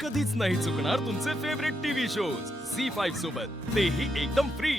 कधीच नाही चुकणार तुमचे फेवरेट टीव्ही शोज झी5 सोबत, तेही एकदम फ्री।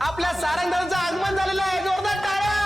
आपल्या सारंगधावचं आगमन झालेलं आहे, जोरदार टाळ्या।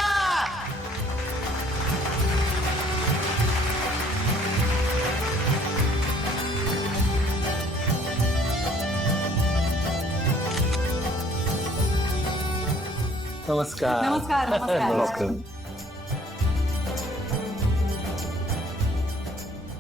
नमस्कार नमस्कार नमस्कार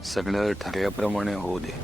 सगळं ठरल्याप्रमाणे होऊ दे।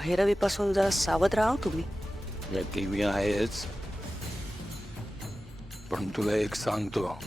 भैरवीपासून जरा सावध राहा तुम्ही। या टीव्ही आहेच, पण तुला एक सांगतो,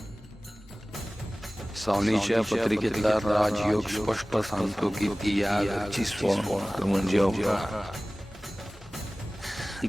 सावनीच्या पत्रिकेतला राजयोग स्पष्ट सांगतो की ती या घरची स्वर्ण म्हणजे अवघा।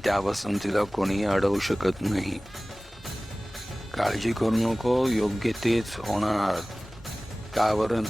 त्या वसंतीला कोणी अडवू शकत नाही। काळजी करू नको, योग्य तेच होणार। का बरं?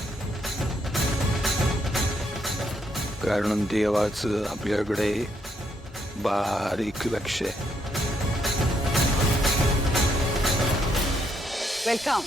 कारण देवाच आपल्याकडे बारीक लक्ष आहे। वेलकम।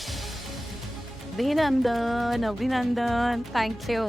अभिनंदन अभिनंदन, थँक्यू।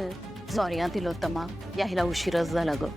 सॉरी हा तिलोत्तमा, यायला उशीरच झाला ग।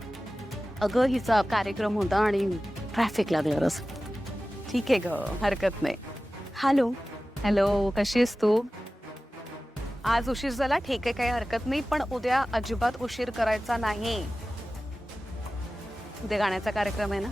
अगं हिचा कार्यक्रम होता आणि ट्रॅफिक लागलं रस। ठीक आहे ग, हरकत नाही। हॅलो हॅलो, कशी आहेस तू? आज उशीर झाला, ठीक आहे, काही हरकत नाही, पण उद्या अजिबात उशीर करायचा नाही। उद्या गाण्याचा कार्यक्रम आहे ना,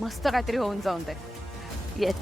मस्त काहीतरी होऊन जाऊन दे। येस।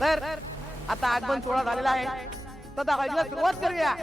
तर आता आगमन सोहळा झालेला आहे, तर हळदीला सुरुवात करूया।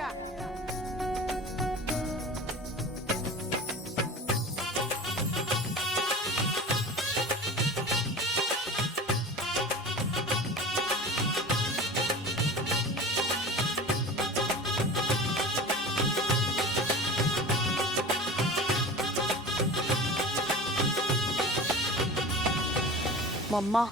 मम्मा,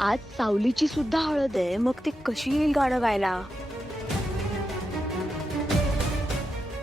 आज सावलीची सुद्धा हळद आहे, मग ती कशी येईल गाणं गायला?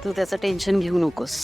तू त्याचं टेन्शन घेऊ नकोस।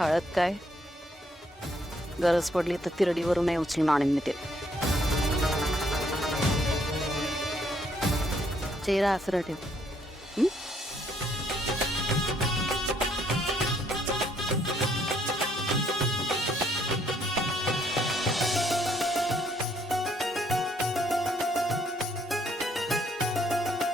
हळद काय, गरज पडली तर तिरडीवरून नाही उचलून आणून मी ते। चेहरा आसरा ठेव।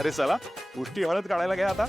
अरे चला, उष्टी हळद काढायला घ्या आता।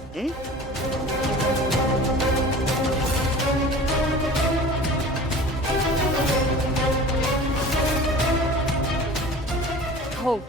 हो,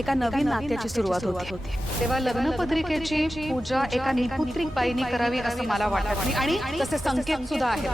एका नवीन नात्याची सुरुवात होते। तेव्हा लग्नपत्रिकेची पूजा एका निपुत्रिक बाईने करावी असं मला वाटत नाही, आणि तसे संकेत सुद्धा आहेत।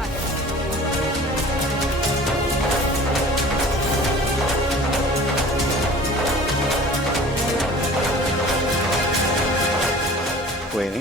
वहिनी,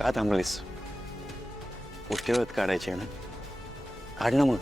का थांबलीस? उष्टी हळद काढायची ना, काढ ना मग।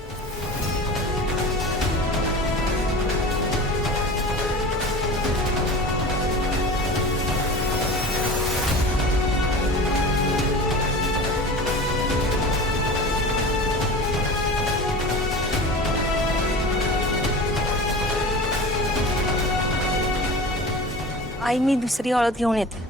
आई, मी दुसरी हळद घेऊन येते।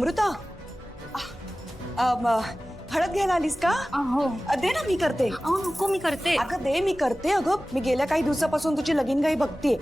अमृता हळद घ्यायला आलीस का? हो दे ना, मी करते. नको मी करते. अगं दे, मी करते. अगं मी गेल्या काही दिवसापासून तुझी लगीनघाई बघतीये.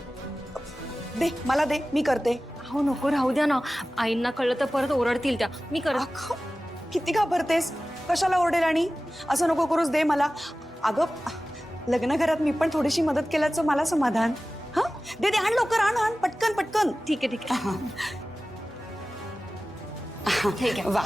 दे मला, दे, मी करते. हो नको, राहू द्या ना. आईंना कळलं तर परत ओरडतील त्या. मी करते. अगं, किती घाबरतेस? कशाला ओरडेल? आणि असं नको करूस, दे मला. अगं लग्न घरात मी पण थोडीशी मदत केल्याचं मला समाधान. हा दे दे, आण लवकर, आण आण, पटकन पटकन. ठीक आहे ठीक आहे. ठीक आहे. वा,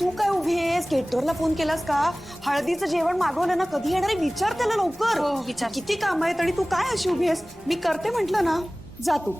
तू काय उभी आहेस? केटरला फोन केलास का? हळदीचं जेवण मागवलं ना, कधी येणार आहे विचार त्याला लवकर. हो, विचार. किती काम आहेत आणि तू काय अशी उभी आहेस? मी करते म्हटलं ना, जा तू.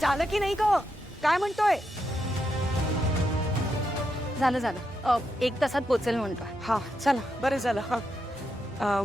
झालं की नाही का? काय म्हणतोय? झालं झालं 1 तासात पोचेल म्हणतो. हा चला, बरं झालं. हा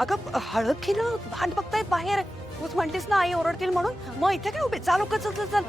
अगं हळद केलं, भांड बघतायत बाहेर. तूच म्हणलीस ना आई ओरडतील म्हणून. मग इथे काय उभे? चालू का? चल चल चल.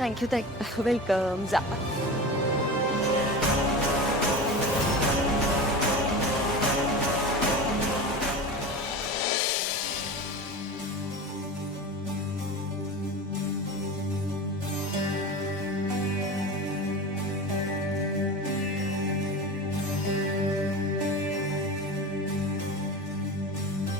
Thank you thank you. वेलकम. जा.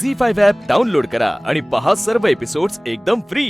झी5 ॲप डाउनलोड करा आणि पहा सर्व एपिसोड्स एकदम फ्री.